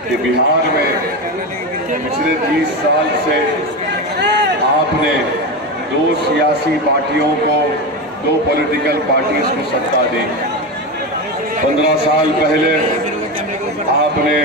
कि बिहार में पिछले 30 साल से आपने दो सियासी पार्टियों को, दो पॉलिटिकल पार्टीज को सत्ता दी। 15 साल पहले आपने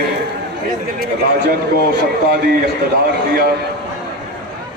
राजद को सत्ता दी, इख्तियार दिया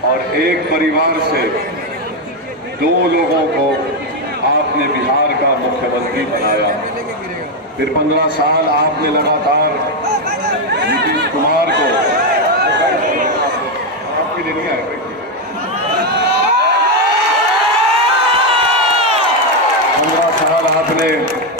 और एक परिवार से दो लोगों को आपने बिहार का मुख्यमंत्री बनाया। फिर 15 साल आपने लगातार नीतीश कुमार को, आपके लिए नहीं आया, 15 साल आपने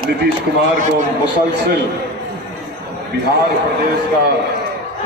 नीतीश कुमार को मुसलसल बिहार प्रदेश का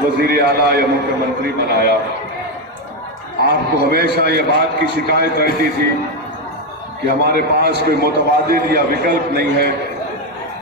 वजीर आला या मुख्यमंत्री बनाया। आपको हमेशा ये बात की शिकायत रहती थी कि हमारे पास कोई मुतबादिल या विकल्प नहीं है।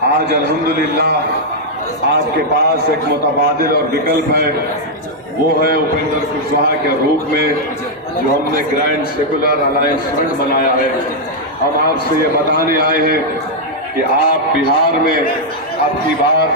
आज अल्हम्दुलिल्लाह आपके पास एक मुतबादिल और विकल्प है, वो है उपेंद्र कुशवाहा के रूप में जो हमने ग्रैंड सेकुलर अलायंस फ्रंट बनाया है। हम आपसे ये बताने आए हैं कि आप बिहार में अब की बार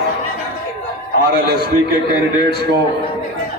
RLSP के कैंडिडेट्स को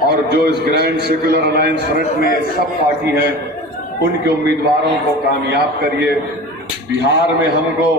और जो इस ग्रैंड सेकुलर अलायंस फ्रंट में सब पार्टी है उनके उम्मीदवारों को कामयाब करिए। बिहार में हमको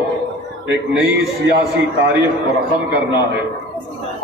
एक नई सियासी तारीख को रकम करना है।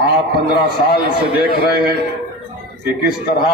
आप 15 साल से देख रहे हैं कि किस तरह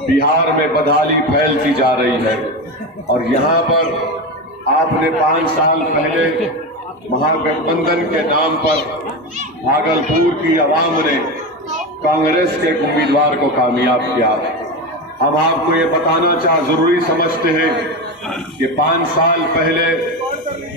बिहार में बदहाली फैलती जा रही है और यहाँ पर आपने 5 साल पहले महागठबंधन के नाम पर भागलपुर की आवाम ने कांग्रेस के एक उम्मीदवार को कामयाब किया। हम आपको ये बताना जरूरी समझते हैं कि 5 साल पहले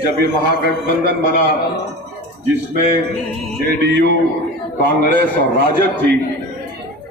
जब ये महागठबंधन बना जिसमें JDU, कांग्रेस और राजद थी,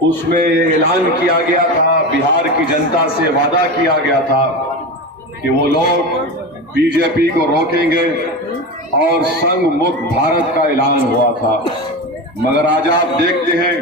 उसमें ये ऐलान किया गया था, बिहार की जनता से वादा किया गया था कि वो लोग BJP को रोकेंगे और संघ मुक्त भारत का ऐलान हुआ था। मगर आज आप देखते हैं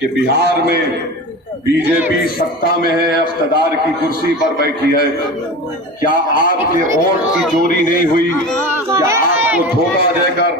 कि बिहार में BJP सत्ता में है, इख्तियार की कुर्सी पर बैठी है। क्या आपके वोट की चोरी नहीं हुई? क्या आपको धोखा देकर,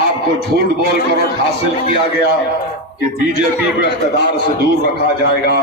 आपको झूठ बोलकर वोट हासिल किया गया कि BJP को इख्तियार से दूर रखा जाएगा?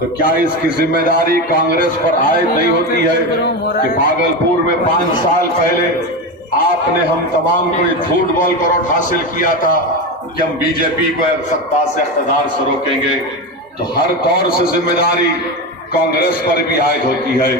तो क्या इसकी जिम्मेदारी कांग्रेस पर आयद नहीं होती है कि भागलपुर में 5 साल पहले आपने हम तमाम को झूठ बोलकर वोट हासिल किया था कि हम BJP को सत्ता से इख्तियार से रोकेंगे? तो हर तौर से जिम्मेदारी कांग्रेस पर भी आयद होती है।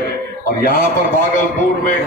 और यहाँ पर भागलपुर में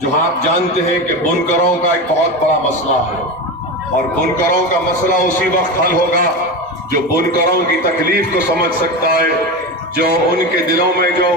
जो आप जानते हैं कि बुनकरों का एक बहुत बड़ा मसला है और बुनकरों का मसला उसी वक्त हल होगा जो बुनकरों की तकलीफ को समझ सकता है, जो उनके दिलों में जो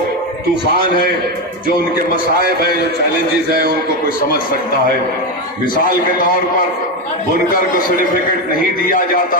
तूफान है, जो उनके मसाइब है, जो चैलेंजेस हैं, उनको कोई समझ सकता है। मिसाल के तौर पर बुनकर को सर्टिफिकेट नहीं दिया जाता।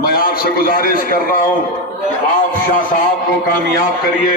मैं आपसे गुजारिश कर रहा हूं कि आप शाह साहब को कामयाब करिए,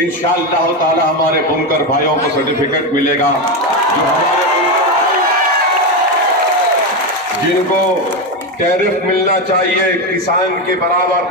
इंशाअल्लाह ताला हमारे बुनकर भाइयों को सर्टिफिकेट मिलेगा। जो हमारे जिनको टैरिफ मिलना चाहिए किसान के बराबर,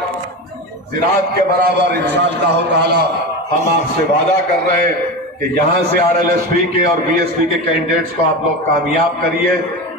ज़राअत के बराबर, इंशाअल्लाह ताला हम आपसे वादा कर रहे हैं कि यहाँ से RLSP के और BSP के कैंडिडेट्स को आप लोग कामयाब करिए।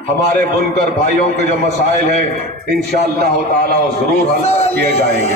हमारे बुनकर भाइयों के जो मसाइल हैं इंशाअल्लाह ताला वो जरूर हल किए जाएंगे।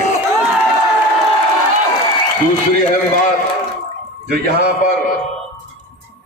दूसरी अहम बात जो यहाँ पर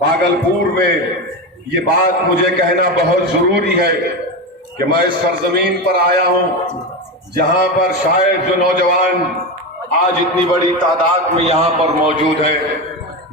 भागलपुर में ये बात मुझे कहना बहुत जरूरी है कि मैं इस सरजमीन पर आया हूँ जहाँ पर शायद जो नौजवान आज इतनी बड़ी तादाद में यहाँ पर मौजूद है।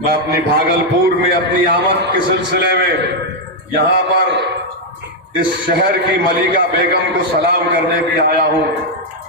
मैं अपनी भागलपुर में अपनी आमद के सिलसिले में यहाँ पर इस शहर की मलिका बेगम को सलाम करने भी आया हूँ।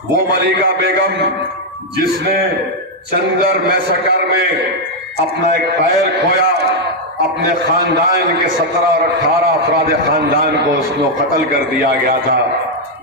वो मलिका बेगम जिसने चंदर मैसेकर में अपना एक पैर खोया, अपने खानदान के 17 और 18 अफराद खानदान को उसको कत्ल कर दिया गया था।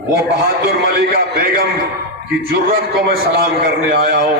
वो बहादुर मलिका बेगम की जुर्रत को मैं सलाम करने आया हूँ,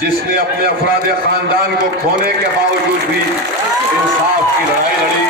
जिसने अपने अफराद खानदान को खोने के बावजूद भी इंसाफ की लड़ाई लड़ी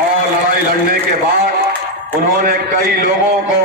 और लड़ाई लड़ने के बाद उन्होंने कई लोगों को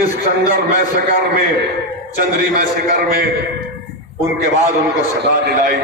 इस चंद्री मैसेकर में उनके बाद उनको सजा दिलाई।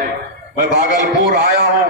मैं भागलपुर आया हूं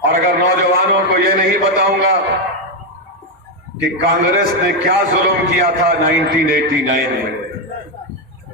और अगर नौजवानों को ये नहीं बताऊंगा कि कांग्रेस ने क्या जुल्म किया था 1989 में,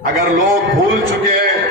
अगर लोग भूल चुके हैं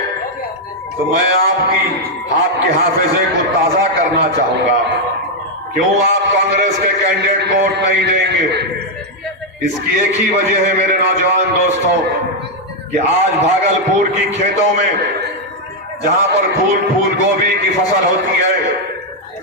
तो मैं आपके हाफिजे को ताजा करना चाहूंगा। क्यों आप कांग्रेस के कैंडिडेट को वोट नहीं देंगे? इसकी एक ही वजह है मेरे नौजवान दोस्तों कि आज भागलपुर की खेतों में जहां पर फूल गोभी की फसल होती है,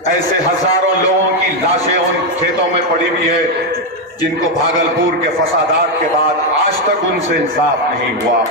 ऐसे हजारों लोगों की लाशें उन खेतों में पड़ी हुई है जिनको भागलपुर के फसादात के बाद आज तक उनसे इंसाफ नहीं हुआ।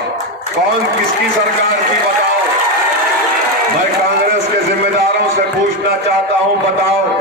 कौन किसकी सरकार थी बताओ? मैं कांग्रेस के जिम्मेदारों से पूछना चाहता हूं, बताओ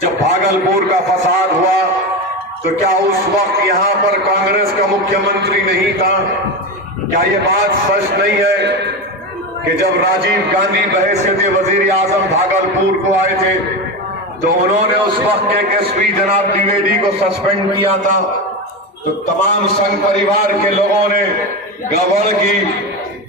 जब भागलपुर का फसाद हुआ तो क्या उस वक्त यहां पर कांग्रेस का मुख्यमंत्री नहीं था? क्या ये बात सच नहीं है कि जब राजीव गांधी बहैसियत वजीर आजम भागलपुर को आए थे तो उन्होंने उस वक्त एक एसपी जनाब द्विवेदी को सस्पेंड किया था, तो तमाम संघ परिवार के लोगों ने गड़बड़ की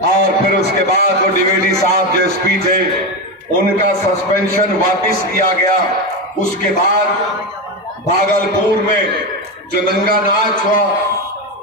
और फिर उसके बाद वो द्विवेदी साहब जो एसपी थे उनका सस्पेंशन वापस किया गया। उसके बाद भागलपुर में जो दंगा नाच हुआ,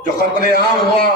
जो कत्लेआम हुआ,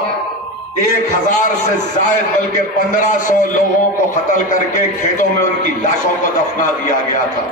1000 से ज्यादा बल्कि 1500 लोगों को कत्ल करके खेतों में उनकी लाशों को दफना दिया गया था।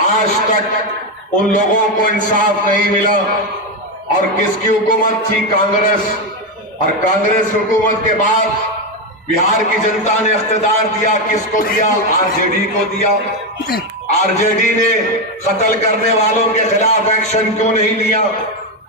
आज तक उन लोगों को इंसाफ नहीं मिला। और किसकी हुकूमत थी? कांग्रेस। और कांग्रेस हुकूमत के बाद बिहार की जनता ने इख्तियार दिया, किसको दिया? आरजेडी को दिया। आरजेडी ने कत्ल करने वालों के खिलाफ एक्शन क्यों नहीं लिया?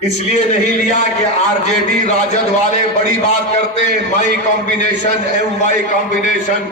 इसलिए नहीं लिया कि आरजेडी राजद वाले बड़ी बात करते हैं, माई कॉम्बिनेशन, MY कॉम्बिनेशन।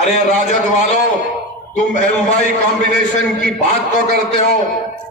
अरे राजद वालों, तुम MY कॉम्बिनेशन की बात तो करते हो,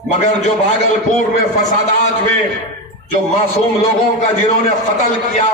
मगर जो भागलपुर में फसादात में जो मासूम लोगों का जिन्होंने कत्ल किया,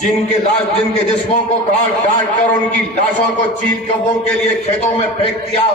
जिनके जिस्मों को काट कर उनकी लाशों को चील कब्बों के लिए खेतों में फेंक दिया,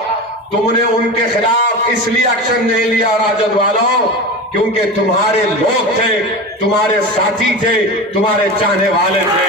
तुमने उनके खिलाफ इसलिए एक्शन नहीं लिया राजद वालों क्योंकि तुम्हारे लोग थे, तुम्हारे साथी थे, तुम्हारे चाहने वाले थे।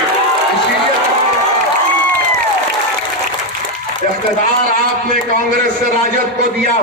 इसीलिए इख्तियार आपने कांग्रेस से राजद को दिया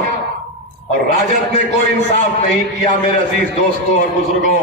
और राजद ने कोई इंसाफ नहीं किया। मेरे अजीज दोस्तों और बुजुर्गों,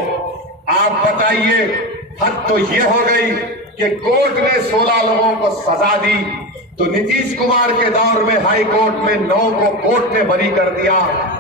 आप बताइए, हद तो ये हो गई कि कोर्ट ने 16 लोगों को सजा दी, तो नीतीश कुमार के दौर में हाई कोर्ट में 9 को कोर्ट ने बरी कर दिया।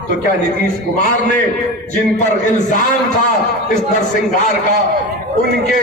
तो क्या नीतीश कुमार ने, जिन पर इल्जाम था इस नरसिंहार का, उनके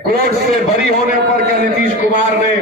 कोर्ट से बरी होने पर क्या नीतीश कुमार ने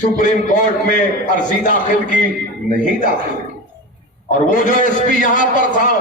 सुप्रीम कोर्ट में अर्जी दाखिल की? नहीं दाखिल की। और वो जो एसपी यहां पर था,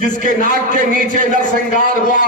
जिसके नाक के नीचे नरसिंहार हुआ,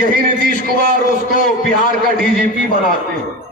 यही नीतीश कुमार उसको बिहार का डीजीपी बनाते हैं।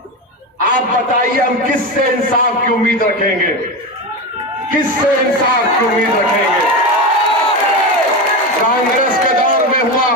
आप बताइए, हम किससे इंसाफ की उम्मीद रखेंगे? किससे इंसाफ की उम्मीद रखेंगे? कांग्रेस के दौर में हुआ,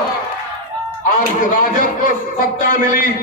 आज राजद को सत्ता मिली,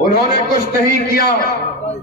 उन्होंने कुछ नहीं किया,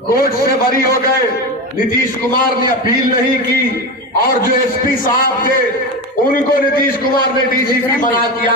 कोर्ट से बरी हो गए, नीतीश कुमार ने अपील नहीं की, और जो एसपी साहब थे उनको नीतीश कुमार ने डीजीपी बना दिया।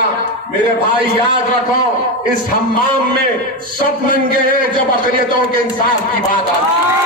मेरे भाई याद रखो, इस हम्माम में सब नंगे हैं जब अक़लियतों के इंसाफ की बात आती है।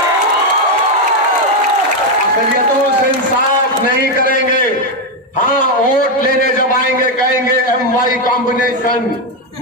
अक़लियतों से इंसाफ नहीं करेंगे। हाँ, वोट लेने जब आएंगे कहेंगे MY combination,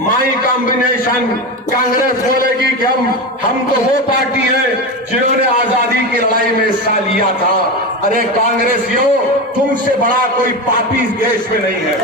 my combination. Congress बोलेगी कि हम तो वो पार्टी है जिन्होंने आजादी की लड़ाई में हिस्सा लिया था। अरे कांग्रेसियों, तुमसे बड़ा कोई पापी इस देश में नहीं है।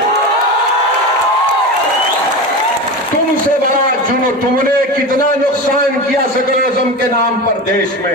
तुमसे बड़ा तुमने कितना नुकसान किया सेकुलरिज्म के नाम पर देश में।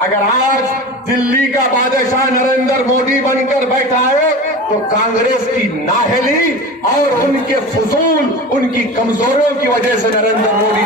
अगर आज दिल्ली का बादशाह नरेंद्र मोदी बनकर बैठा है तो कांग्रेस की नाहली और उनके फजूल, उनकी कमजोरियों की वजह से नरेंद्र मोदी।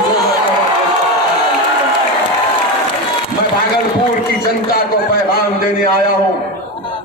मैं भागलपुर की जनता को पैगाम देने आया हूं,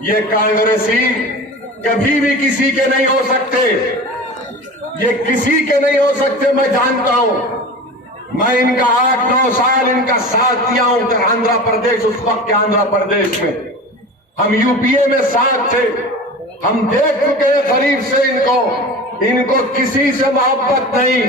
ये कांग्रेसी कभी भी किसी के नहीं हो सकते, ये किसी के नहीं हो सकते। मैं जानता हूं, मैं इनका 8-9 साल इनका साथ दिया हूं। तो आंध्र प्रदेश, उस वक्त के आंध्र प्रदेश में हम यूपीए में साथ थे, हम देख चुके हैं करीब से इनको किसी से मोहब्बत नहीं।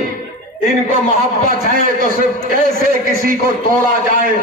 इनको मोहब्बत है तो सिर्फ कैसे किसी को तोड़ा जाए,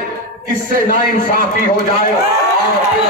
किससे नाइंसाफी हो जाए और फिर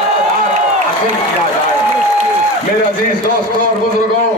हासिल किया जाए। मेरे अजीज दोस्तों और बुजुर्गों,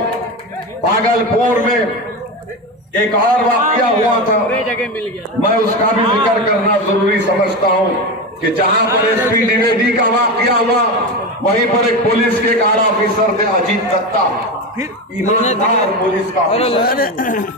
भागलपुर में एक और वाकया हुआ था, मैं उसका भी जिक्र करना जरूरी समझता हूं कि जहां पर एसपी द्विवेदी का वाकया हुआ, वहीं पर एक पुलिस के एक आला ऑफिसर थे अजीत दत्ता, ईमानदार पुलिस का ऑफिसर।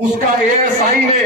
उसका एएसआई ने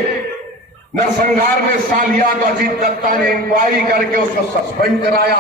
नरसंहार में हिस्सा लिया तो अजीत दत्ता ने इंक्वायरी करके उसको सस्पेंड कराया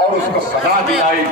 और उसको सजा दिलाई।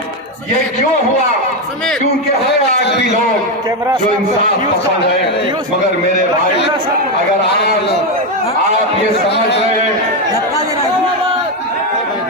ये क्यों हुआ? क्योंकि है आज भी लोग जो इंसाफ पसंद है। मगर मेरे भाई, अगर आप ये समझ रहे हैं,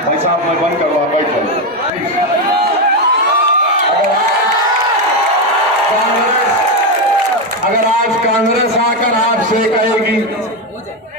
भाई साहब मैं बंद करवा बैठ, अगर आज कांग्रेस आकर आपसे कहेगी,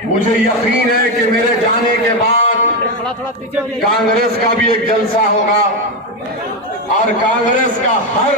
मुझे यकीन है कि मेरे जाने के बाद कांग्रेस का भी एक जलसा होगा और कांग्रेस का हर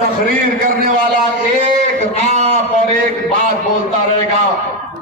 तकरीर करने वाला एक आप और एक बात बोलता रहेगा,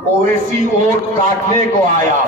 ओवैसी वोट काटने को आया,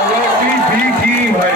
ओवैसी भी टीम है।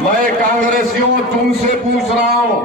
मैं कांग्रेसियों तुमसे पूछ रहा हूं,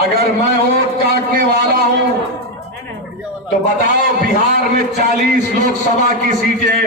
अगर मैं वोट काटने वाला हूं तो बताओ, बिहार में 40 लोकसभा की सीटें,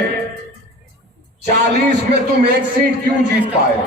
40 में तुम एक सीट क्यों जीत पाए?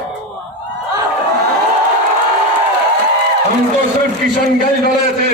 हम तो सिर्फ किशनगंज लड़े थे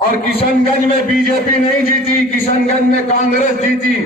और किशनगंज में बीजेपी नहीं जीती, किशनगंज में कांग्रेस जीती।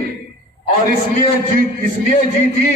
और इसलिए जीती,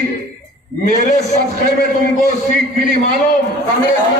मेरे सदक़े में तुमको सीट मिली मालूम कांग्रेस में,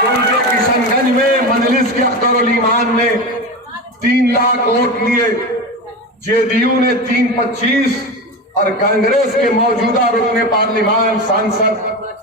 क्योंकि किशनगंज में मजलिस के अख्तर उल ईमान ने 3 लाख वोट लिए, जेडीयू ने 325 और कांग्रेस के मौजूदा रुकने पार्लिमान सांसद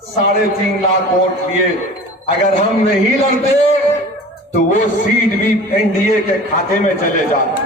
3.5 लाख वोट लिए। अगर हम नहीं लड़ते तो वो सीट भी एनडीए के खाते में चले जाते।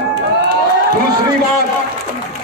दूसरी बात,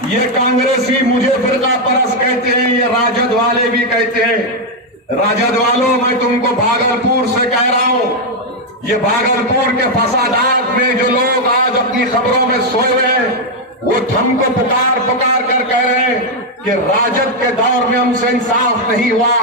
ये कांग्रेसी मुझे फिरका परस्त कहते हैं, ये राजद वाले भी कहते हैं। राजद वालों, मैं तुमको भागलपुर से कह रहा हूं, ये भागलपुर के फसादात में जो लोग आज अपनी खबरों में सोए हुए हैं, वो हमको पुकार कर कह रहे हैं कि राजद के दौर में हमसे इंसाफ नहीं हुआ,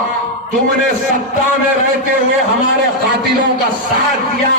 तुमने सत्ता में रहते हुए हमारे कातिलों का साथ दिया,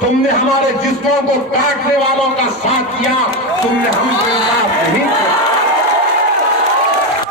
तुमने हमारे जिस्मों को काटने वालों का साथ दिया, तुमने हमसे इंसाफ नहीं किया।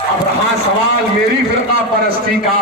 अब रहा सवाल मेरी फिरका परस्ती का,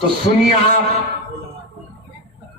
तो सुनिए आप,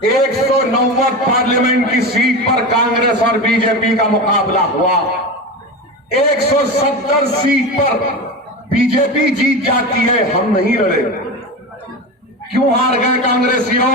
190 पार्लियामेंट की सीट पर कांग्रेस और बीजेपी का मुकाबला हुआ। 170 सीट पर बीजेपी जीत जाती है, हम नहीं लड़े। क्यों हार गए कांग्रेसियों?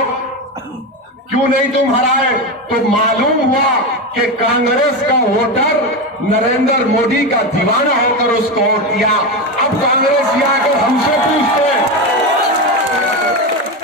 क्यों नहीं तुम हराए? तो मालूम हुआ कि कांग्रेस का वोटर नरेंद्र मोदी का दीवाना होकर उसको वोट दिया। अब कांग्रेसी आकर हमसे पूछते हैं,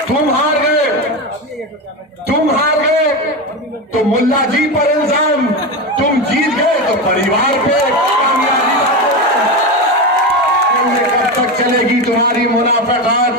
तुम हार गए तो मुल्ला जी पर इल्जाम, तुम जीत गए तो परिवार पे कामयाबी। कब तक चलेगी तुम्हारी मुनाफिकात?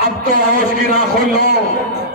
अब तो होश की नाखुन लो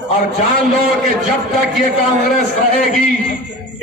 और जान लो कि जब तक ये कांग्रेस रहेगी,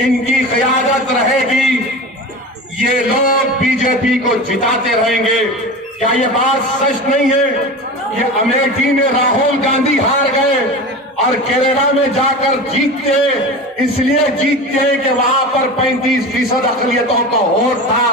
इनकी क़यादत रहेगी, ये लोग बीजेपी को जिताते रहेंगे। क्या ये बात सच नहीं है? ये अमेठी में राहुल गांधी हार गए और केरला में जाकर जीतते, इसलिए जीतते हैं कि वहां पर 35% अक़लियतों का वोट था।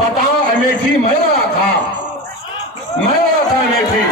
बताओ, अमेठी मैं रहा था अमेठी,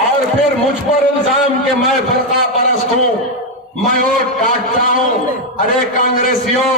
और फिर मुझ पर इल्जाम कि मैं फिरका परस्त हूं, मैं वोट काटता हूं। अरे कांग्रेसियों,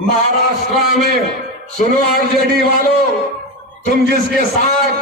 महाराष्ट्र में सुनो, आरजेडी वालों, तुम जिसके साथ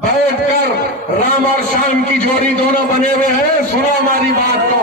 बैठकर राम और श्याम की जोड़ी दोनों बने हुए हैं, सुनो हमारी बात को।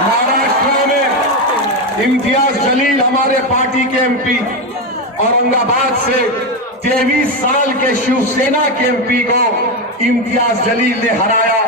महाराष्ट्र में इम्तियाज जलील हमारे पार्टी के एमपी, औरंगाबाद से 23 साल के शिवसेना के एमपी को इम्तियाज जलील ने हराया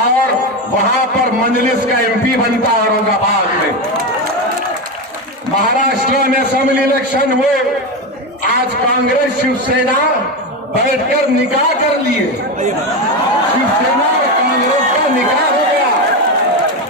और वहां पर मजलिस का एमपी बनता औरंगाबाद में। महाराष्ट्र में असेंबली इलेक्शन हुए, आज कांग्रेस शिवसेना बैठकर निकाह कर लिए, शिवसेना और कांग्रेस का निकाह हो गया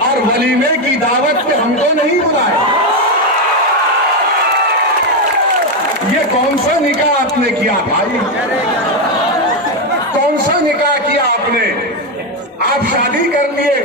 और वलीमे की दावत पे हमको नहीं बुलाया। ये कौन सा निकाह आपने किया भाई? कौन सा निकाह किया आपने? आप शादी कर लिए।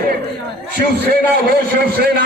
शिवसेना वो शिवसेना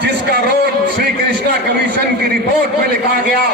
जिसका रोल श्री कृष्णा कमीशन की रिपोर्ट में लिखा गया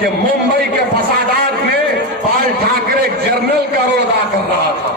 कि मुंबई के फसादात में बाल ठाकरे एक जनरल का रोल अदा कर रहा था।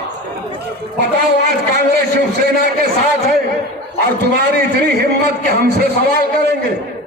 बताओ आज कांग्रेस शिवसेना के साथ है और तुम्हारी इतनी हिम्मत कि हमसे सवाल करेंगे।